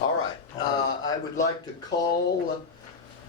All right, I would like to call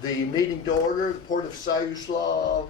the meeting to order, the Port of Siuslaw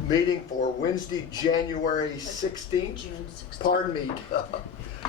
meeting for Wednesday, January 16th. June 16th. Pardon me,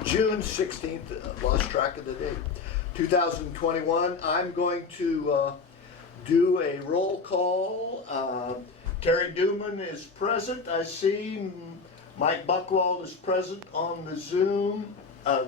June 16th, lost track of the date, 2021. I'm going to do a roll call. Terry Duman is present, I see. Mike Buckwald is present on the Zoom.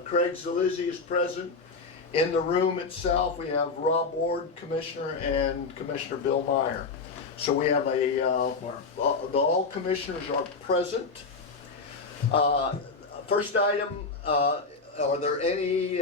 Craig Zalizzi is present. In the room itself, we have Rob Ward, Commissioner, and Commissioner Bill Meyer. So we have all commissioners are present. First item, are there anybody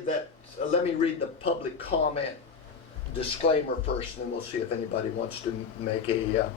that, let me read the public comment disclaimer first, and then we'll see if anybody wants to make a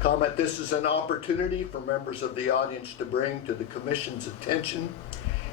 comment. This is an opportunity for members of the audience to bring to the Commission's attention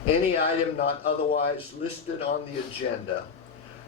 any item not otherwise listed on the agenda.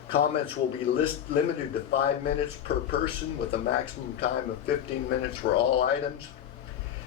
Comments will be limited to 5 minutes per person with a maximum time of 15 minutes for all items.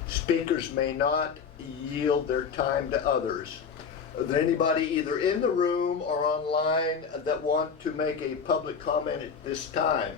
Speakers may not yield their time to others. Is there anybody either in the room or online that want to make a public comment at this time?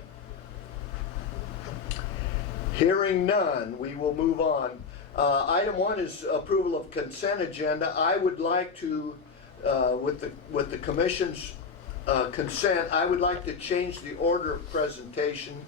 Hearing none, we will move on. Item 1 is approval of consent agenda. I would like to, with the Commission's consent, I would like to change the order of presentation.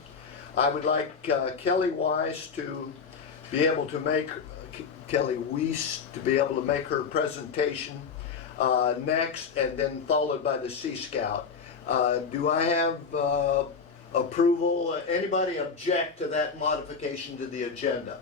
I would like Kelly Weiss to be able to make her presentation next, and then followed by the Sea Scout. Do I have approval? Anybody object to that modification to the agenda?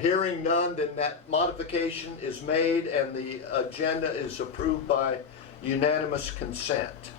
Hearing none, then that modification is made and the agenda is approved by unanimous consent.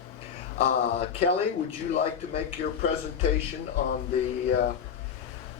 Kelly, would you like to make your presentation on the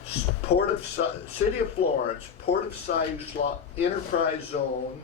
City of Florence, Port of Siuslaw Enterprise Zone?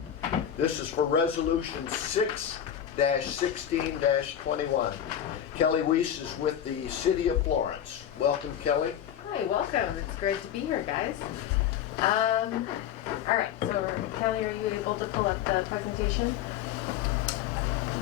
This is for Resolution 6-16-21. Kelly Weiss is with the City of Florence. Welcome, Kelly. Hi, welcome. It's great to be here, guys. All right, so Kelly, are you able to pull up the presentation?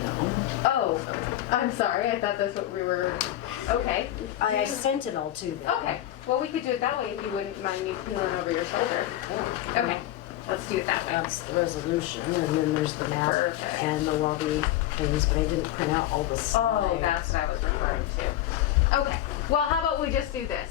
No. Oh, I'm sorry. I thought that's what we were. Okay. I sent it all to them. Okay. Well, we could do it that way if you wouldn't mind me peeling over your shoulder. Yeah. Okay. Let's do it that way. That's the resolution, and then there's the map Perfect. and the lobby things, but I didn't print out all the slides. Oh, that's what I was referring to. Okay. Well, how about we just do this?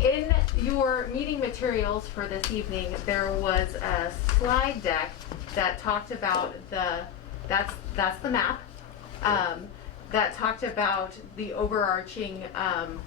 In your meeting materials for this evening, there was a slide deck that talked about that's the map, that talked about the overarching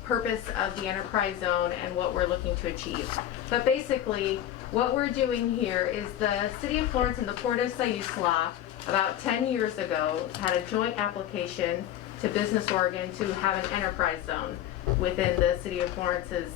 purpose of the enterprise zone and what we're looking to achieve. But basically, what we're doing here is the City of Florence and the Port of Siuslaw about 10 years ago had a joint application to Business Oregon to have an enterprise zone within the City of Florence's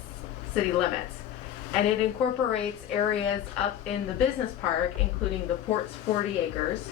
city limits. And it incorporates areas up in the business park, including the port's 40 acres,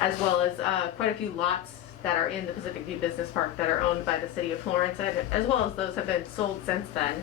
as well as quite a few lots that are in the Pacific View Business Park that are owned by the City of Florence, as well as those have been sold since then.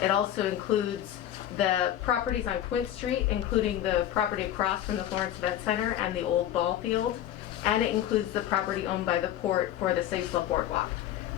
It also includes the properties on Quint Street, including the property across from the Florence Event Center and the old ball field, and it includes the property owned by the port for the Siuslaw Boardwalk.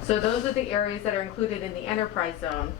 So those are the areas that are included in the enterprise zone.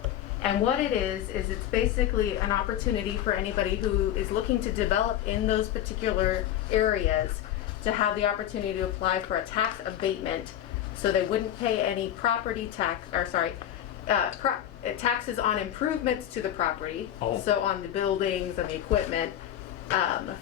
And what it is it's basically an opportunity for anybody who is looking to develop in those particular areas to have the opportunity to apply for a tax abatement, so they wouldn't pay any property tax, or taxes on improvements to the property, so on the buildings and the equipment,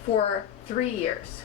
for 3 years.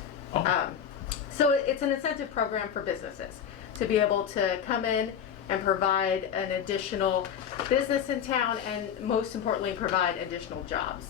So it's an incentive program for businesses to be able to come in and provide an additional business in town, and most importantly, provide additional jobs.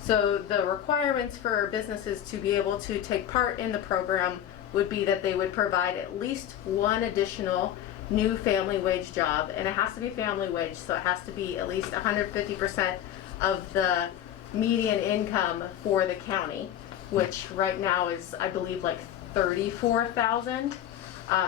So the requirements for businesses to be able to take part in the program would be that they would provide at least one additional new family wage job, and it has to be family wage, so it has to be at least 150% of the median income for the county, which right now is, I believe, like $34,000.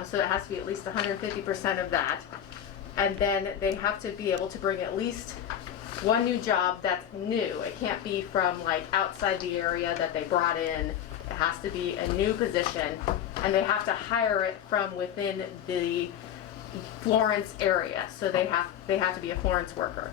So it has to be at least 150% of that. And then they have to be able to bring at least one new job that's new. It can't be from like outside the area that they brought in It has to be a new position, and they have to hire it from within the Florence area. So they have to be a Florence worker.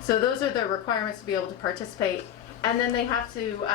So those are the requirements to be able to participate. And then they have to,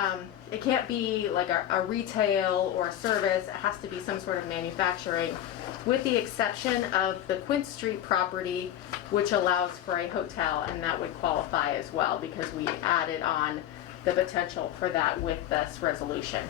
it can't be like a retail or a service. It has to be some sort of manufacturing, with the exception of the Quint Street property, which allows for a hotel, and that would qualify as well because we added on the potential for that with this resolution.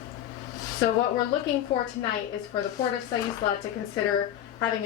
So what we're looking for tonight is for the Port of Siuslaw to consider having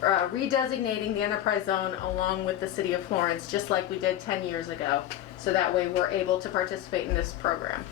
redesignating the enterprise zone along with the city of Florence, just like we did 10 years ago. So that way we're able to participate in this program.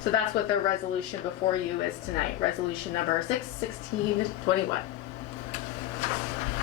So that's what the resolution before you is tonight, resolution number 6/16/21.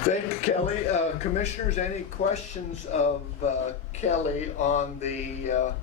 Thank you, Kelly. Commissioners, any questions of Kelly on the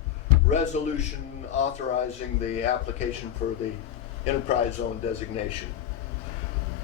resolution authorizing the application for the enterprise zone designation?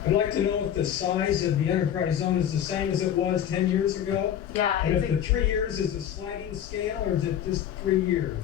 I'd like to know if the size of the enterprise zone is the same as it was 10 years ago? Yeah, And it's if the 3 years is a sliding scale, or is it just 3 years?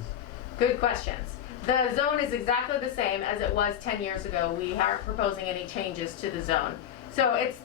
good questions. The zone is exactly the same as it was 10 years ago. We aren't proposing any changes to the zone. So it's,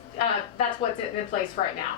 that's what's in place right now.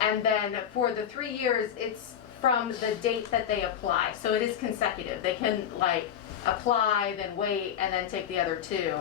And then for the 3 years, it's from the date that they apply. So it is consecutive. They can like apply, then wait, and then take the other 2.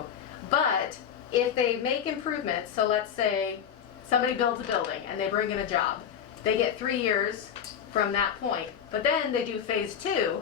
But if they make improvements, so let's say somebody builds a building and they bring in a job, they get 3 years from that point. But then they do phase 2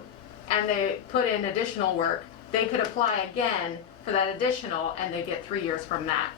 and they put in additional work, they could apply again for that additional and they get 3 years from that.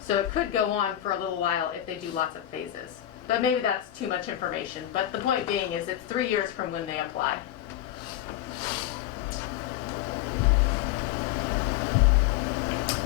So it could go on for a little while if they do lots of phases. But maybe that's too much information. But the point being is it's 3 years from when they apply.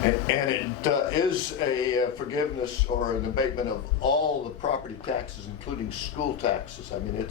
And it is a forgiveness or an abatement of all the property taxes, including school taxes. I mean,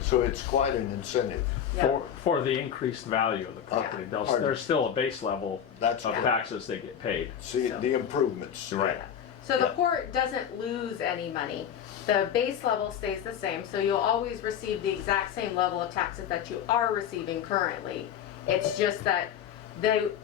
so it's quite an incentive. Yeah. For the increased value of the property. Pardon. There's still a base level That's of right. taxes they get paid. See, the improvements. Right. So the Yeah. port doesn't lose any money. The base level stays the same, so you'll always receive the exact same level of taxes that you are receiving currently. It's just that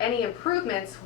any improvements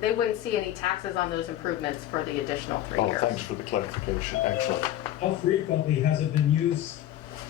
they wouldn't see any taxes on those improvements for the additional 3 Oh, years. thanks for the clarification. Excellent. How frequently has it been used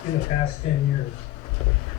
in the past 10 years?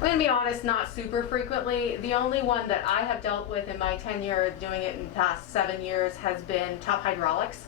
I'm gonna be honest, not super frequently. The only one that I have dealt with in my tenure doing it in the past 7 years has been Top Hydraulics.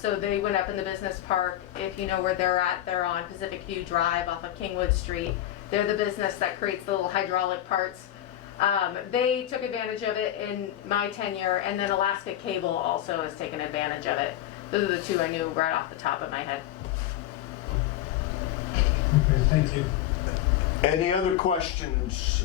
So they went up in the business park. If you know where they're at, they're on Pacific View Drive off of Kingwood Street. They're the business that creates the little hydraulic parts. They took advantage of it in my tenure, and then Alaska Cable also has taken advantage of it. Those are the 2 I knew right off the top of my head. Okay, thank you. Any other questions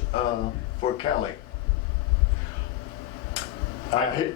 for Kelly?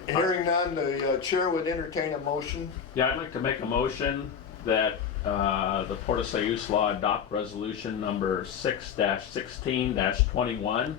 Hearing none, the chair would entertain a motion. Yeah, I'd like to make a motion that the Port of Siuslaw adopt resolution number 6/16/21,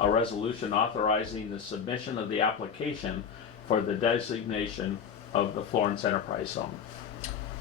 a resolution authorizing the submission of the application for the designation of the Florence Enterprise Zone.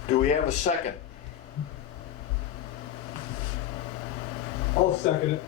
Do we have a second? I'll second it.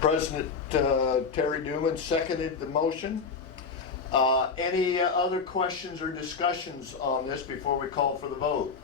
President Terry Duman seconded the motion. Any other questions or discussions on this before we call for the vote?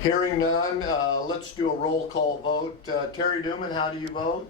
Hearing none, let's do a roll call vote. Terry Duman, how do you vote?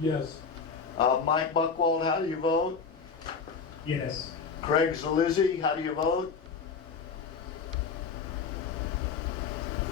Yes. Mike Buckwald, how do you vote? Yes. Craig Zalizzi, how do you vote?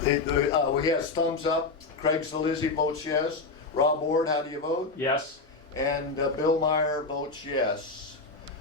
We have thumbs up. Craig Zalizzi votes yes. Rob Ward, how do you vote? Yes? And Bill Meyer votes yes.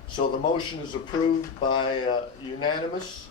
So the motion is approved by unanimous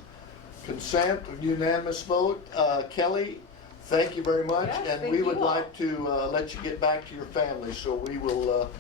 consent, unanimous vote. Kelly, thank you very much. Yes, And thank we would you all. like to let you get back to your family. So we will,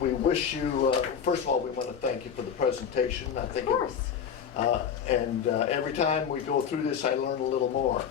we wish you, first of all, we want to thank you for the presentation. I think Of course. And every time we go through this, I learn a little more.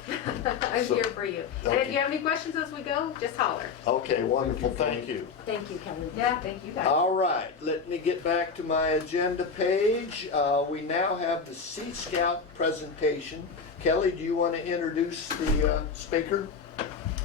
I'm So- here for you. And Okay. if you have any questions as we go, just holler. Okay, wonderful, thank you. Thank you, Kelly. Yeah, thank you guys. All right, let me get back to my agenda page. We now have the Sea Scout presentation. Kelly, do you want to introduce the speaker?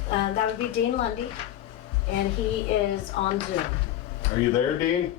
That would be Dean Lundy. and he is on Zoom. Are you there, Dean?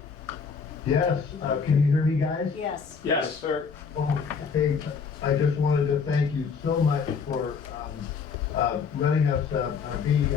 Yes, can you hear me, guys? Yes. Yes. sir. Well, hey, I just wanted to thank you so much for letting us be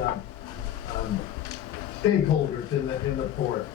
stakeholders in the port.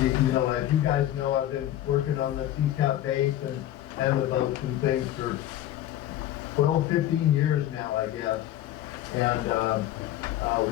You know, as you guys know, I've been working on the Sea Scout base and the boats and things for 12, 15 years now, I guess. And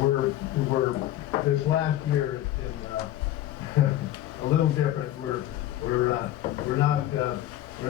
we're this last year has been a little different. We're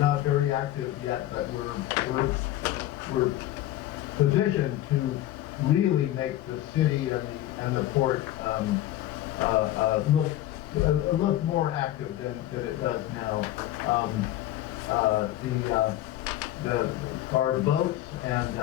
not very active yet, but we're positioned to really make the city and the port look more active than it does now. Our boats and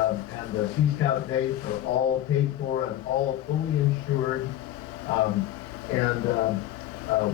the Sea Scout base are all paid for and all fully insured.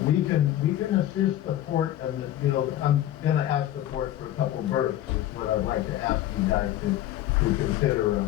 We can assist the port and I'm gonna ask the port for a couple berths is what I'd like to ask you guys to consider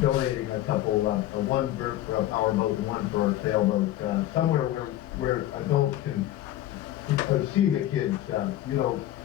donating a couple, one berth for a power boat and one for our sailboat, somewhere where adults can see the kids,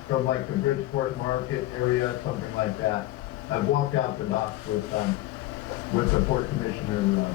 from like the Bridgeport Market area, something like that. I've walked out the docks with the Port Commissioner,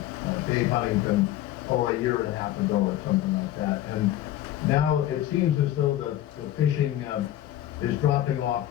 Dave Huntington, a year and a half ago or something like that. And now it seems as though the fishing is dropping off.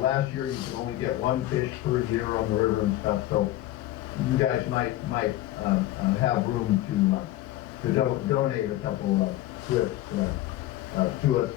Last year you could only get one fish per year on the river and stuff, so you guys might have room to donate a couple of slips to us.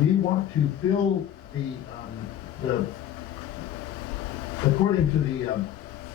We want to fill the according to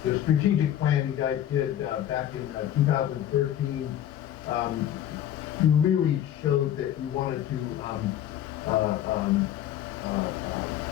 the strategic plan you guys did back in 2013. You really showed that you wanted to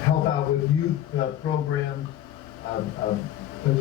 help out with youth programs,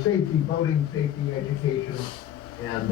safety, boating safety education, and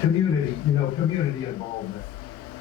community, community involvement.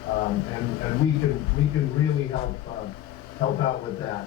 And we can really help out with that.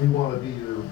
We want to be your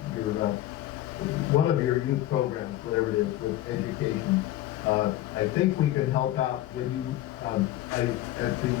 one of your youth programs, whatever it is, with education. I think we can help out when you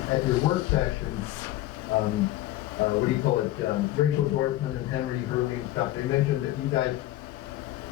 at your work session. What do you call it? Rachel Dorfman and Henry Hurley and stuff. They mentioned that you guys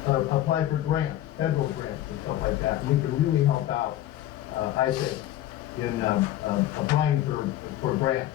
apply for grants, federal grants and stuff like that. We can really help out. I think in applying for grants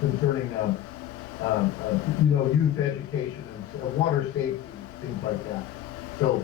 concerning youth education and water safety, things like that. So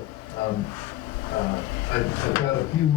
I've got a few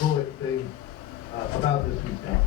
bullet things about this Sea Scout.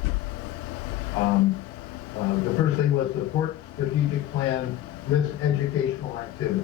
The first thing was the port strategic plan lists educational activities.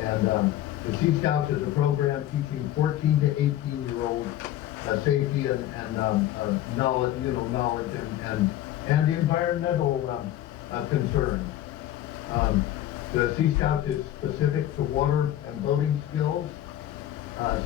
And the Sea Scouts is a program teaching 14 to 18-year-olds safety and knowledge, and environmental concerns. The Sea Scouts is specific to water and boating skills.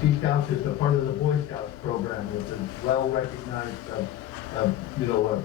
Sea Scouts is a part of the Boy Scouts program, which is well-recognized,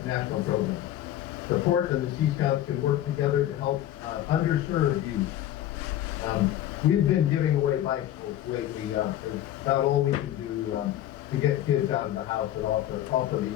national program. The port and the Sea Scouts can work together to help underserved youth. We've been giving away bicycles lately. It's about all we can do to get kids out of the house and off of these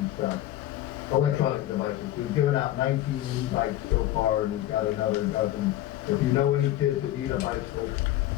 electronic devices. We've given out 19 e-bikes so far, and we've got another dozen. If you know any kids that need a bicycle,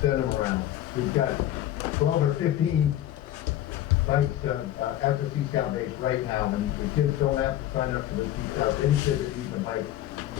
send them around. We've got 12 or 15 bikes at the Sea Scout base right now, and the kids don't have to sign up for the Sea Scouts. Any kid that needs a bike,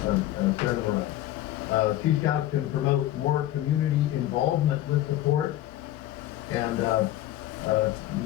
send them around. Sea Scouts can promote more community involvement with the port. And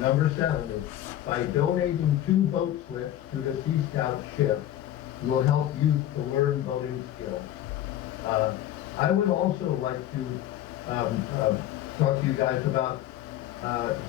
number 7 is by donating 2 boat slips to the Sea Scout ship, will help youth to learn boating skills. I would also like to talk to you guys about,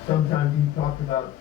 sometimes you talked about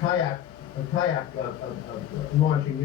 kayak launching,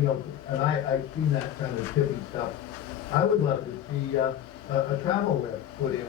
and I've seen that kind of tippy stuff. I would love to see a travel lift put in.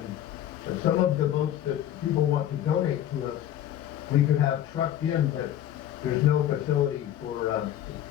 Some of the boats that people want to donate to us, we could have trucked in, but there's no facility for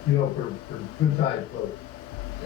good-sized boats.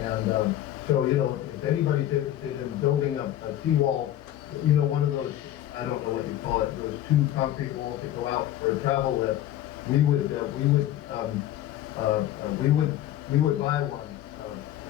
And so, if anybody's interested in building a seawall, one of those I don't know what you call it, those two concrete walls that go out for a travel lift, we would buy one,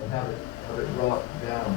and have it brought down.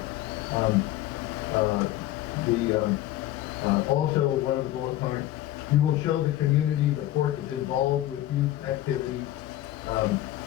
Also, one of the bullet points, we will show the community the port is involved with youth activities.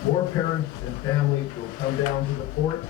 More parents and families will come down to the port.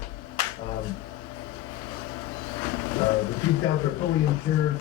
The Sea Scouts are fully insured,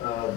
so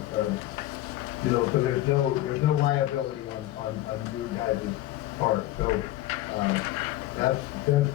there's no liability on you guys' part. So, that's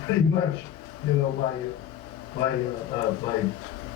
pretty much, my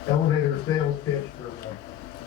elevator sales pitch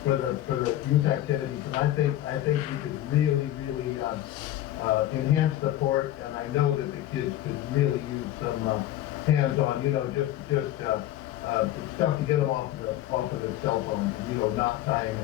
for the youth activities. And I think we could really enhance the port, and I know that the kids could really use some hands-on, just stuff to get them off of their cell phones, knot tying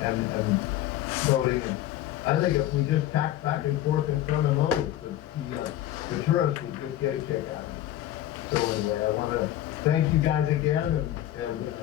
and boating. And I think if we just tack back and forth in front of those, the tourists would just get a kick out of it. So anyway, I want to thank you guys again, and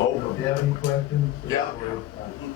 if you have any questions. Yeah.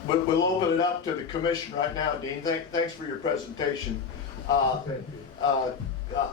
We'll open it up to the commission right now, Dean. Thanks for your presentation. Thank you.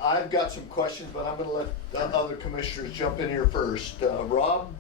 I've got some questions, but I'm going to let the other commissioners jump in here first. Rob?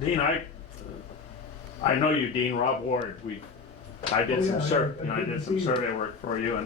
Dean, I know you, Dean, Rob Ward. I did some survey work for you,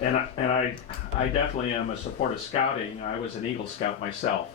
and I definitely am a support of scouting. I was an Eagle Scout myself,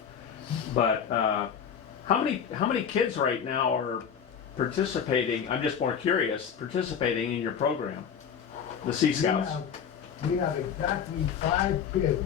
but how many kids right now are participating? I'm just more curious, participating in your program, the Sea Scouts. We have exactly 5 kids.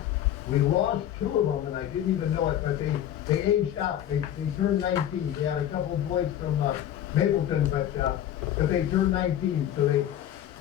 We lost 2 of them, and I didn't even know it, but they aged out. They turned 19. They had a couple of boys from Mapleton, but they turned 19, so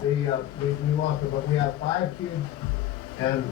we lost them. But we have 5 kids, and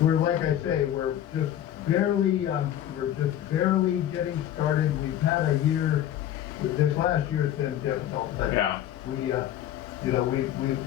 we're like I say, we're just barely getting started. We've had a year. This last year has been difficult, but Yeah. we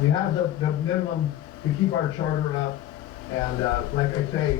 have the minimum to keep our charter up, and like I say,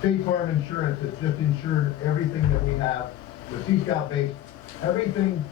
State Farm Insurance has just insured everything that we have. The Sea Scout base, everything.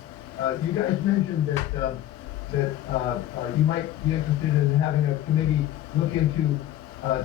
You guys mentioned that you might be interested in having a committee look into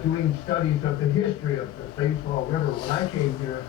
doing studies of the history of the Baseball River. When I came here,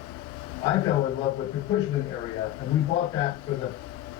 I fell in love with the Cushman area, and we bought that for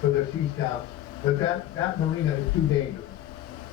the Sea Scouts. But that marina is too dangerous.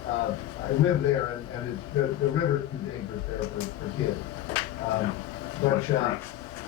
I live there, and it's the river's too dangerous there for kids. But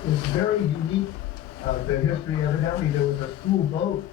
it's very unique. The history, evidently, there was a school boat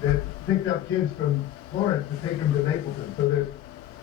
that picked up kids from Florence to take them to Mapleton. So there's a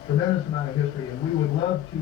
tremendous amount of history, and we would love to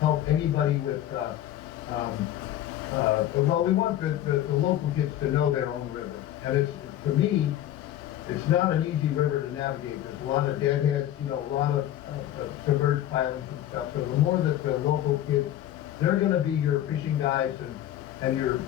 help anybody with. Well, we want the local kids to know their own river, and to me, it's not an easy river to navigate. There's a lot of deadheads, a lot of submerged pilings and stuff. So the more that the local kids, they're going to be your fishing guides and your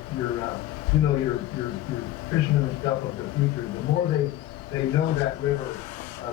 fishermen and stuff of the future. The more they know that river,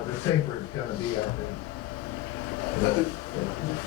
the safer it's going to be, I think.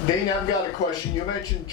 Dean, I've got a question. You mentioned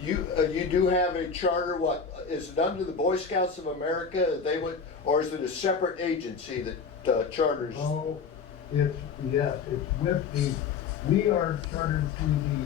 you do have a charter. What is it under the Boy Scouts of America? Or is it a separate agency that charters? Oh, it's with we are chartered through the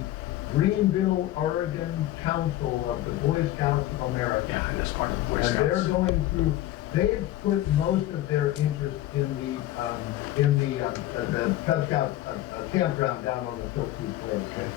Greenville, Oregon Council of the Boy Scouts of America. Yeah, that's part of the Boy And Scouts. they're going through. They've put most of their interest in the Cub Scout campground down on the Silksea Lake. Okay.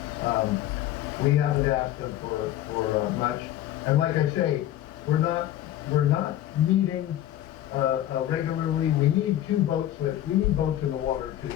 We haven't asked them for much, and like I say, we're not meeting regularly. We need 2 boat slips. We need boats in the water to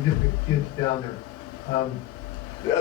get the kids down there.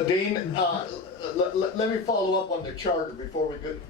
Dean, let me follow up on the charter before we get.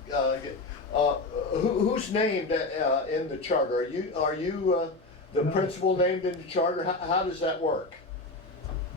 Who's named in the charter? Are you the No. principal named in the charter? How does that work?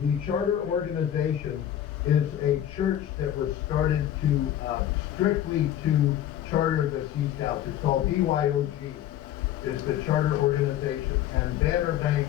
The charter organization is a church that was started to strictly to charter the Sea Scouts. It's called BYOG. It's the charter organization, and Banner Bank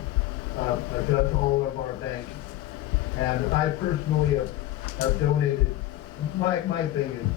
does all of our banking. And I personally have donated. My thing is,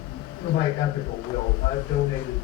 for my ethical will, I've donated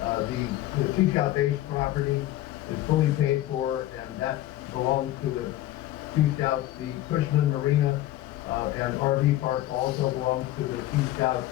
the Sea Scout base property is fully paid for, and that belongs to the Sea Scouts. The Cushman Marina and RV Park also belongs to the Sea Scouts.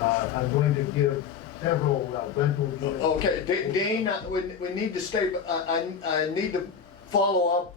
I'm going to give several rental units. Okay, Dean, we need to stay, I need to follow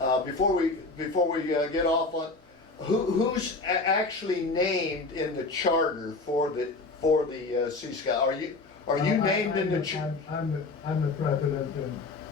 up, before we get off on, who's actually named in the charter for the Sea Scout? Are you named in the charter? I'm the president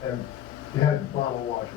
and head bottle washer.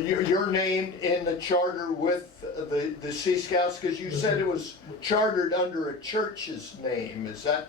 You're named in the charter with the Sea Scouts, because you said it was chartered under a church's name, is that,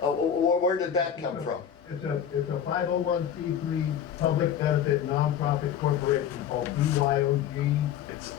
where did that come from? It's a 501c3 public benefit nonprofit corporation called BYOG,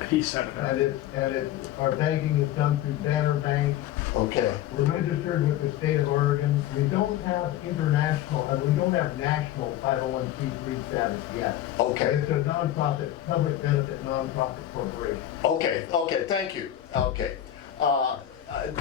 He set it up. and our banking is done through Banner Bank. Okay, We're registered with the state of Oregon. We don't have international, we don't have national 501c3 status yet. okay. It's a nonprofit, public benefit nonprofit corporation. Okay, thank you, okay.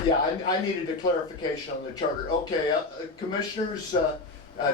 Yeah, I needed a clarification on the charter. Okay, commissioners,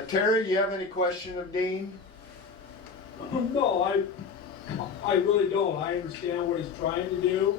Terry, you have any question of Dean? No, I really don't. I understand what he's trying to do.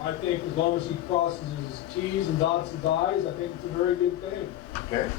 I think as long as he crosses his T's and dots his I's, I think it's a very good thing. Okay.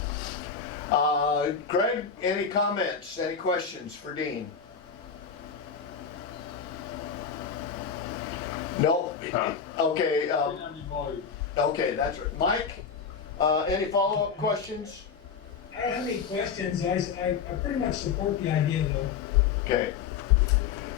Greg, any comments, any questions for Dean? No? Okay, okay, that's right. Mike, any follow-up questions? I don't have any questions. I pretty much support the idea though. Okay,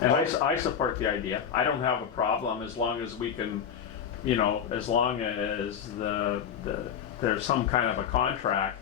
And I support the idea. I don't have a problem as long as we can, you know, as long as there's some kind of a contract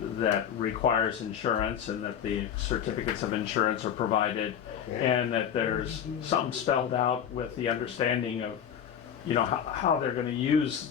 that requires insurance and that the certificates of insurance are provided, and that there's something spelled out with the understanding of, you know, how they're gonna use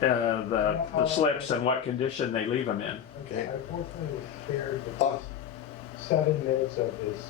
the slips and what condition they leave them in. okay. Unfortunately, was spared the Uh, first 7 minutes of his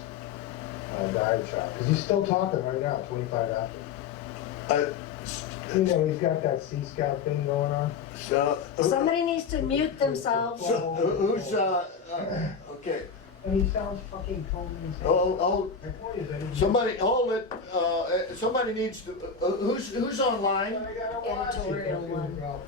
diatribe, because he's still talking right now, 25 after. You know, he's got that Sea Scout thing going on. So, Somebody needs to mute themselves. who's, okay, And he sounds fucking totally insane. oh, My point is, I didn't- somebody, hold it, somebody needs to, who's online? I gotta watch it. Editorial That's the one. problem.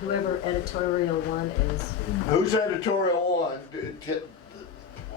Whoever editorial one is. Who's editorial one?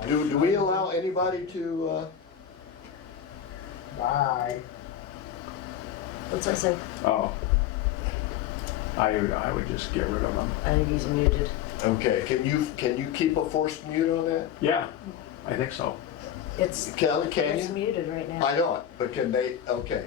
Do we allow anybody to, Bye. What's that say? Oh. I would just get rid of them. I think he's muted. okay, can you keep a forced mute on that? Yeah, I think so. It's Kelly, can it's you? muted right now. I know it, but can they, okay.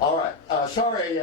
All right, sorry,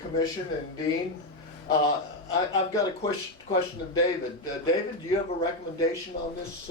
Commission and Dean. I've got a question of David. David, do you have a recommendation on this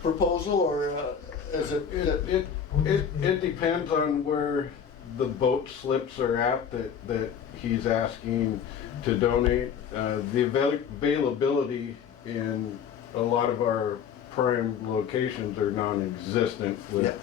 proposal, or is it? It depends on where the boat slips are at that he's asking to donate. The availability in a lot of our prime locations are non-existent with,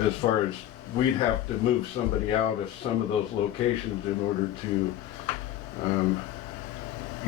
as far as we'd have to move somebody out of some of those locations in order to,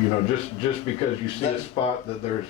you know, just because you see a spot that there's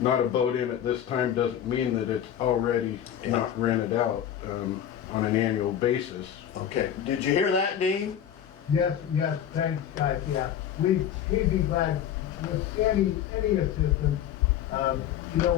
not a boat in at this time doesn't mean that it's already not rented out on an annual basis. Okay, did you hear that, Dean? Yes, thanks, guys, yeah. We'd be glad with any assistance. You know,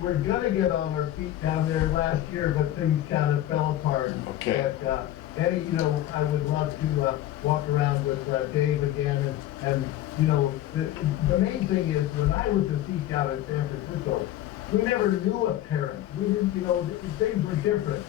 we're gonna get on our feet down there last year, but things kind of fell apart. Okay. But, you know, I would love to walk around with Dave again, and you know, the main thing is, when I was a Sea Scout in San Francisco, we never knew a parent. We didn't, you know, things were different.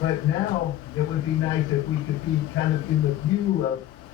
But now, it would be nice if we could be kind of in the view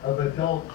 of adults.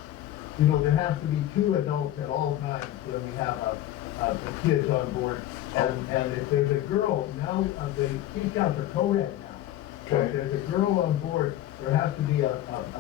You know, there has to be 2 adults at all times when we have the kids on board. And if there's a girl, now the Sea Scouts are co-ed now. So if there's a girl on board, there has to be a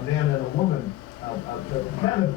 man and a woman, kind of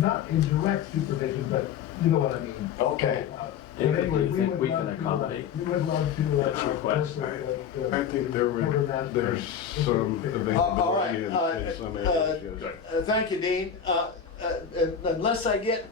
not in direct supervision, but you know what I mean. Okay. But David, anyway, do you think would we love can to, accommodate we would love to. that request? I think there's some All right, availability in some areas, yes. thank you, Dean. Unless I get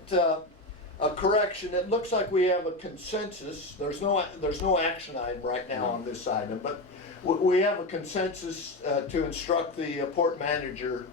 a correction. It looks like we have a consensus. There's no action item right now on this item, but we have a consensus to instruct the port manager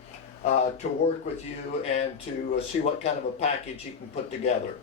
to work with you and to see what kind of a package he can put together.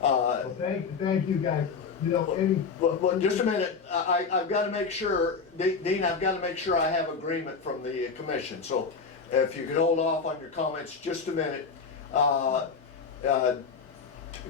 Well, thank you guys. You know, Well, just a minute, I've got to make sure, Dean, I've got to make sure I have agreement from the commission, so if you could hold off on your comments just a minute.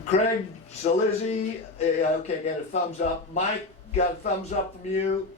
Craig Zalizzi, okay, got a thumbs up. Mike got a thumbs up from you,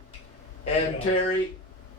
and Terry,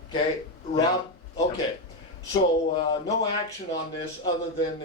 okay, Rob, okay. So, no action on this other than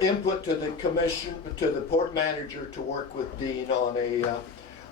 input to the commission, to the port manager to work with Dean on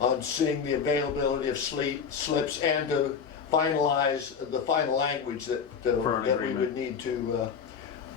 on seeing the availability of slips and to finalize the final language that For an we agreement. would need to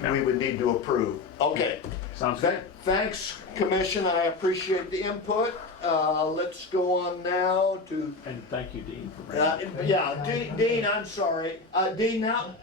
Yeah. we would need to approve. Okay. Sounds good. Thanks, commission. I appreciate the input. Let's go on now to And thank you, Dean, for bringing it. yeah, Dean, I'm sorry. Dean, now,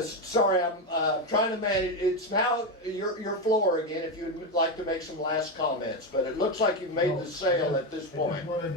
sorry, I'm trying to manage, it's now your floor again, if you'd like to make some last comments, but it looks like you've made the sale at this point. I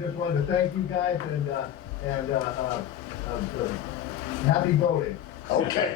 just wanted to thank you guys and happy voting. Okay.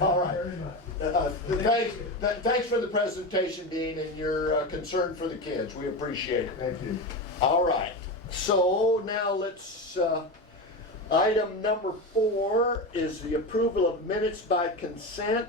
All right. Very much. Thanks for the presentation, Dean, and your concern for the kids. We appreciate it. Thank you. All right, so now let's, item number 4 is the approval of minutes by consent.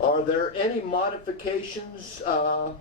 Are there any modifications to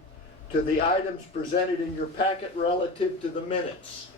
the items presented in your packet relative to the minutes?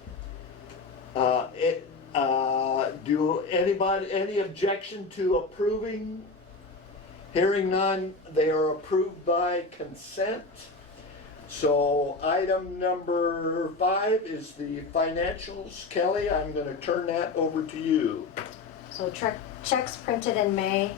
Do any objection to approving? Hearing none, they are approved by consent. So item number 5 is the financials. Kelly, I'm gonna turn that over to you. So checks printed in May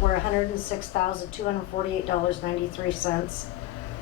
were $106,248.93.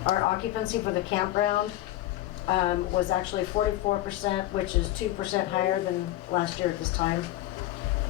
Our occupancy for the campground was actually 44%, which is 2% higher than last year at this time.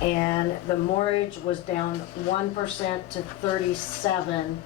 And the mortgage was down 1% to 37,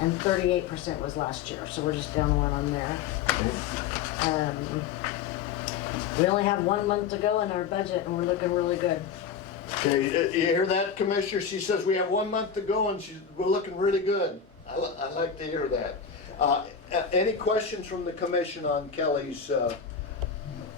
and 38% was last year, so we're just down 1 on there. We only have 1 month to go in our budget, and we're looking really good. Okay, you hear that, Commissioner? She says we have 1 month to go and we're looking really good. I like to hear that. Any questions from the commission on Kelly's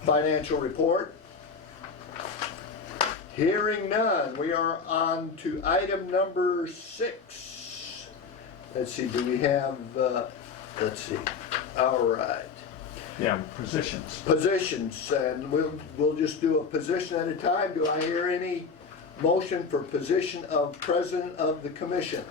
financial report? Hearing none, we are on to item number 6. Let's see, do we have, let's see, all right. Yeah, positions. Positions, and we'll just do a position at a time. Do I hear any motion for position of president of the commission?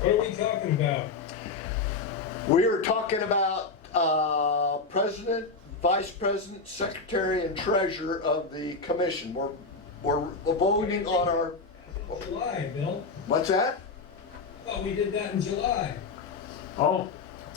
What are we talking about? We are talking about president, vice president, secretary, and treasurer of the commission. We're voting on our, July, Bill. what's that? Oh, we did that in July. Oh,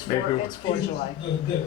maybe. It's for July.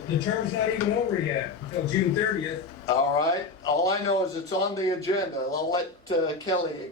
The term's not even over yet, until June 30th. All right, all I know is it's on the agenda. I'll let Kelly,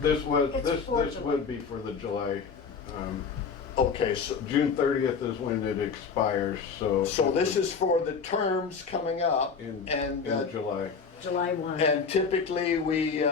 This It's for July. would be for the July, okay, so June 30th is when it expires, so. this is for the terms coming up, In and July. July 1. and typically we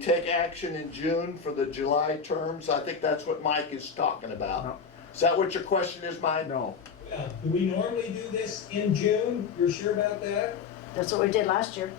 take action in June for the July terms. I think that's what Mike is talking about. No. Is that what your question is, Mike? No. Yeah, do we normally do this in June? You're sure about that? That's what we did last year.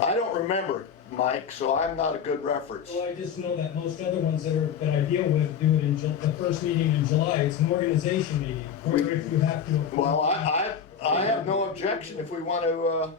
I don't remember, Mike, so I'm not a good reference. Well, I just know that most other ones that I deal with do it in the first meeting in July. It's an organization meeting, or if you have to. Well, I have no objection if we want to,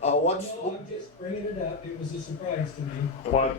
what's, No, I'm just bringing it up. It was a surprise to me. Well,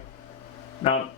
now,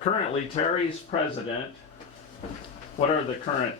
currently Terry's president. What are the current?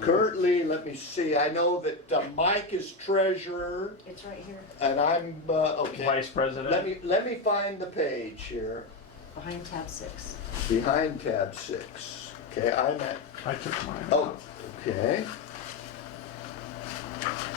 currently, let me see, I know that Mike is treasurer, It's right here, and I'm, okay. Vice president? Let me find the page here, behind tab 6. behind tab 6. Okay, I'm at, I took mine. oh, okay.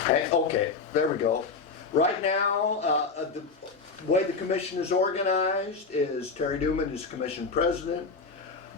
Hey, okay, there we go. Right now, way the commission is organized is Terry Newman is commission president,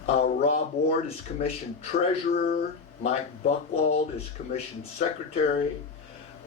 Rob Ward is commission treasurer, Mike Buckwald is commission secretary,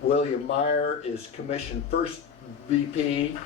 William Meyer is commission first VP,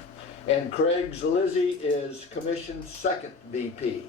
and Craig Zalizzi is commission second VP.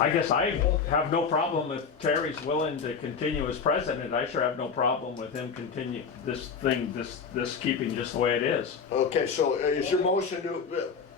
I guess I have no problem if Terry's willing to continue as president. I sure have no problem with him continue this thing, this keeping just the way it is. Okay, so is your motion to,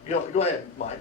go ahead, Mike.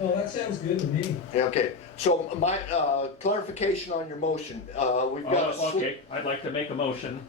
Oh, that sounds good to me. Yeah, okay, so my, clarification on your motion, we've got. Oh, okay, I'd like to make a motion.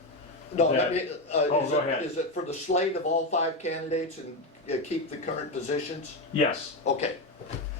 No, that- let me, go ahead. is it for the slate of all 5 candidates and keep the current positions? Yes, Okay,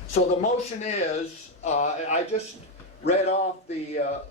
so the motion is, I just read off the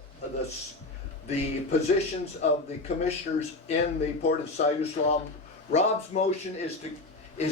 positions of the commissioners in the Port of Siuslaw. Rob's motion is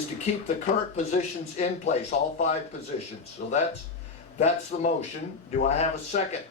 to keep the current positions in place, all 5 positions. So that's the motion. Do I have a second?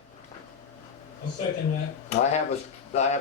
I'll second that. I have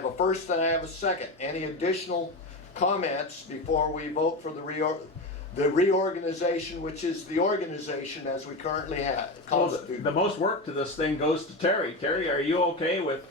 a first and I have a second. Any additional comments before we vote for the reorganization, which is the organization as we currently have? well, the most work to this thing goes to Terry. Terry, are you okay with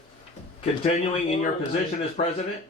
continuing in your position as president?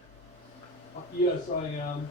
Yes, I am.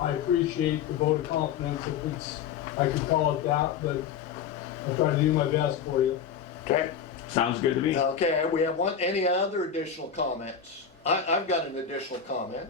I appreciate the vote of confidence, if it's, I could call it that, but I'll try to do my best for you. Okay. Sounds good to me. Okay, we have any other additional comments? I've got an additional comment.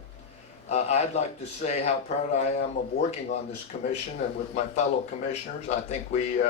I'd like to say how proud I am of working on this commission and with my fellow commissioners. I think we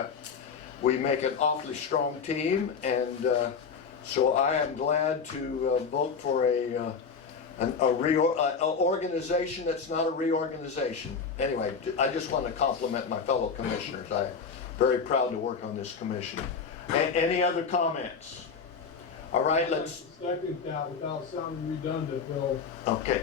make an awfully strong team, and so I am glad to vote for an organization that's not a reorganization. Anyway, I just want to compliment my fellow commissioners. I'm very proud to work on this commission. Any other comments? All right, let's. Second that without sounding redundant, Will. Okay,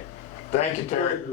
thank you, Terry.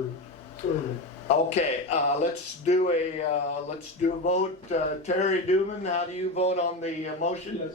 Serving. Okay, let's do a vote. Terry Newman, how do you vote on the motion? Yes.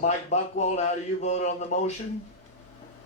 Mike Buckwald, how do you vote on the motion?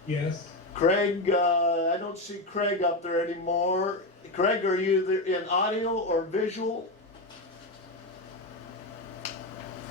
Yes. Craig, I don't see Craig up there anymore. Craig, are you either in audio or visual?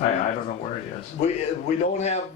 I don't know where it is. We don't have,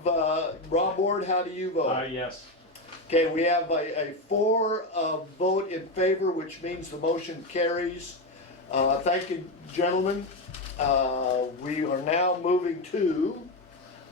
Rob Ward, how do you vote? Yes. Okay, we have a 4 vote in favor, which means the motion carries. Thank you, gentlemen. We are now moving to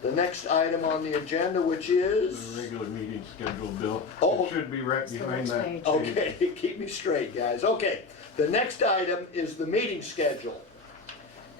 the next item on the agenda, which is. The regular meeting schedule, Bill. Oh. It should be right It's the behind next that. page. Okay, keep me straight, guys. Okay, the next item is the meeting schedule.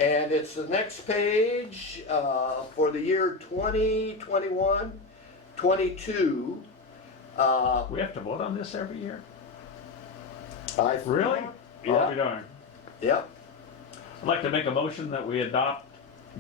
And it's the next page for the year 2021, 22. We have to vote on this every year? I Really? Yeah. I'll be darned. Yep. I'd like to make a motion that we adopt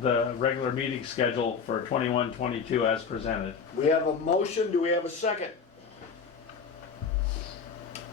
the regular meeting schedule for 21-22 as presented. We have a motion. Do we have a second?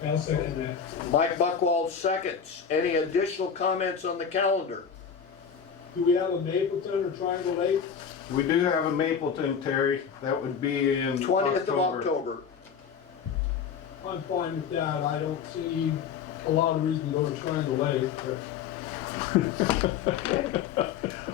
I'll second that. Mike Buckwald seconds. Any additional comments on the calendar? Do we have a Mapleton or Triangle Lake? We do have a Mapleton, Terry. That would be in 20th of October. I'm fine with that. I don't see a lot of reason to go to Triangle Lake, but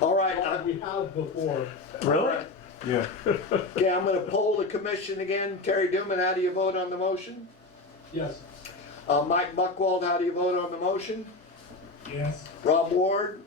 All right. we have before. Really? Yeah. Okay, I'm gonna poll the commission again. Terry Newman, how do you vote on the motion? Yes. Mike Buckwald, how do you vote on the motion? Yes. Rob Ward?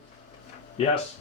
Yes.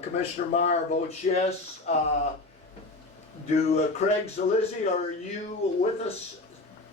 Commissioner Meyer votes yes. Do Craig Zalizzi, are you with us?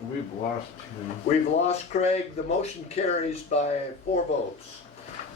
We've lost him. We've lost Craig. The motion carries by 4 votes.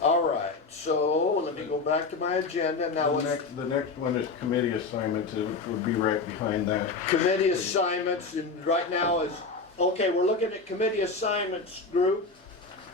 All right, so let me go back to my agenda. Now it's The next one is committee assignments, which would be right behind that. committee assignments, and right now is, okay, we're looking at committee assignments group.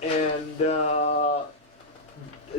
And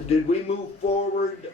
did we move forward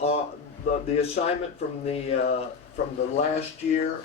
the assignment from the last year?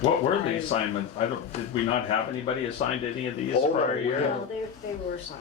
What were the assignments? Did we not have anybody assigned to any of these Oh, prior we year? have. No, they were signed.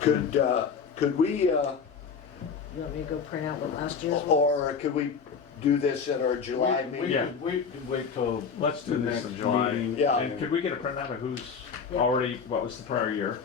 Could we, You want me to go print out what last year's was? or could we do this in our July We meeting? Yeah. could wait till Let's do the this next in July. meeting. Yeah. And could we get a printout of who's already, what was the prior year?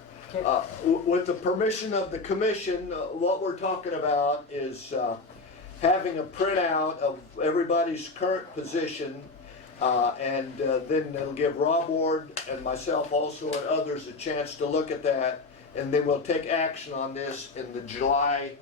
With the permission of the commission, what we're talking about is having a printout of everybody's current position, and then it'll give Rob Ward and myself also and others a chance to look at that, and then we'll take action on this in the July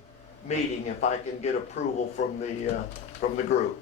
meeting if I can get approval from the group.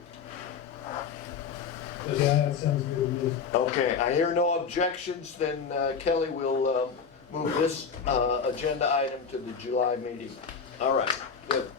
Yeah, that sounds good to me. Okay, I hear no objections, then Kelly will move this agenda item to the July meeting. All right, good.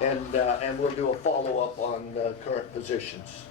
And we'll do a follow-up on current positions.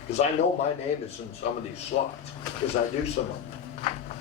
Because I know my name is in some of these slots, because I do some of them.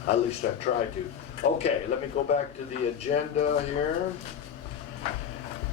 At least I try to. Okay, let me go back to the agenda here.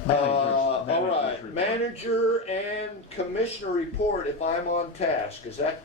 All right, manager and commissioner report if I'm on task. Is that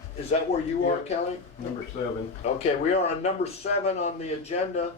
where you are, Yep. Kelly? Number 7. Okay, we are on number 7 on the agenda.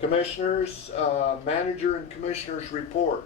Commissioners, manager and commissioners report.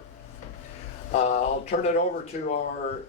I'll turn it over to our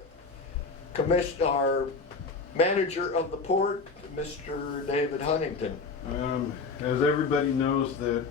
manager of the port, Mr. David Huntington. As everybody knows, that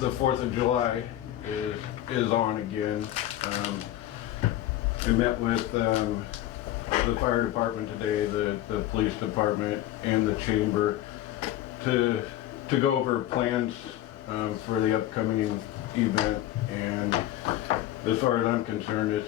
the 4th of July is on again. I met with the fire department today, the police department, and the chamber to go over plans for the upcoming event. And as far as I'm concerned,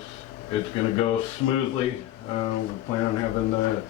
it's going to go smoothly. We plan on having the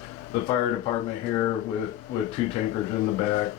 fire department here with 2 tankers in the back.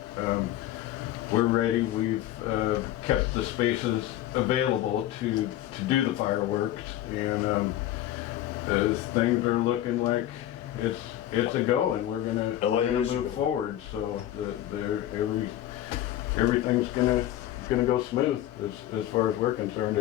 We're ready. We've kept the spaces available to do the fireworks, and things are looking like it's a go, and we're gonna move forward. So everything's gonna go smooth as far as we're concerned.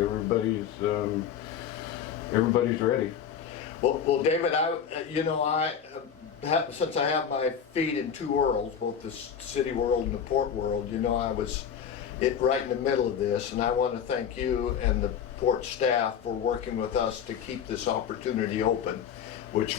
Everybody's ready. Well, David, since I have my feet in 2 worlds, both the city world and the port world, I was right in the middle of this, and I want to thank you and the port staff for working with us to keep this opportunity open, which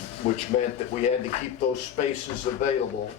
meant that we had to keep those spaces available.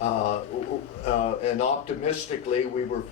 And optimistically, we were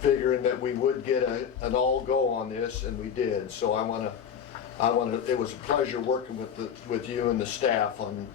figuring that we would get an all-go on this, and we did. So it was a pleasure working with you and the staff on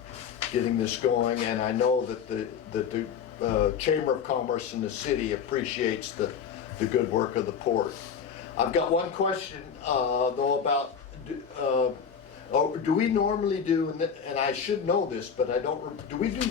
getting this going, and I know that the Chamber of Commerce in the city appreciates the good work of the port. I've got one question though about do we normally do, and I should know this, but I don't. Do we do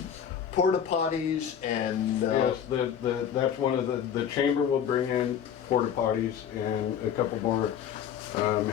porta potties and? Yes, that's one of the chamber will bring in porta potties and a couple more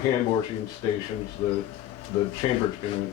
hand washing stations. The chamber's gonna.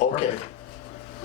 Okay.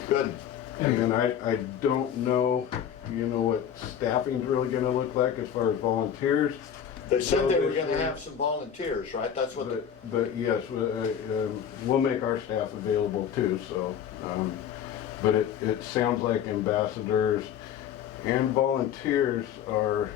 Good. And I don't know, what staffing's really gonna look like as far as volunteers. They said they were gonna have some volunteers, right? That's what But yes, we'll make our staff available too, so. But it sounds like ambassadors and volunteers are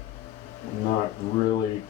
not really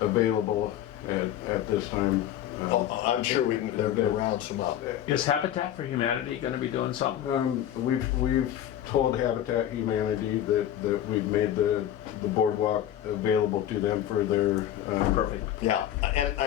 available at this time. I'm sure they're gonna round some up. Is Habitat for Humanity gonna be doing something? We've told Habitat Humanity that we've made the boardwalk available to them for their Perfect. Yeah,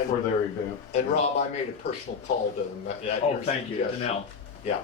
for their event. and Rob, I made a personal call to them. At Oh, your thank you, suggestion. Danelle. Yeah.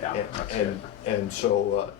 Yeah, that's good. And so,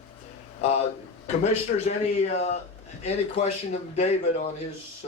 commissioners, any question of David on his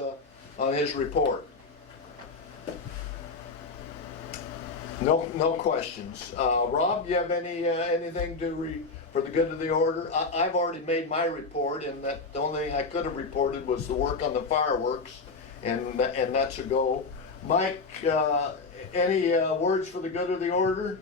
report? No questions. Rob, you have anything for the good of the order? I've already made my report, and that the only thing I could have reported was the work on the fireworks, and that's a go. Mike, any words for the good of the order?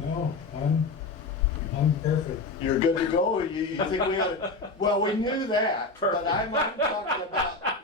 No, I'm perfect. You're good to go? You think we had well, we knew that, but I'm talking about,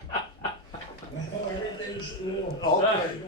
Everything's cool. okay.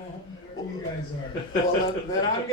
Wherever you guys are. Well, then I'm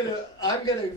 gonna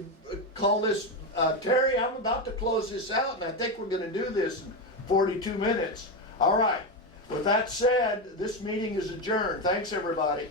call this, Terry, I'm about to close this out, and I think we're gonna do this in 42 minutes. All right, with that said, this meeting is adjourned. Thanks, everybody.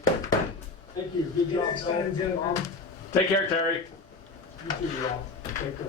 Thank you, good job, Next time, Bill. gentlemen. Take care, Terry. You too, Rob. Take care.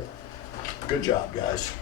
Good job, guys.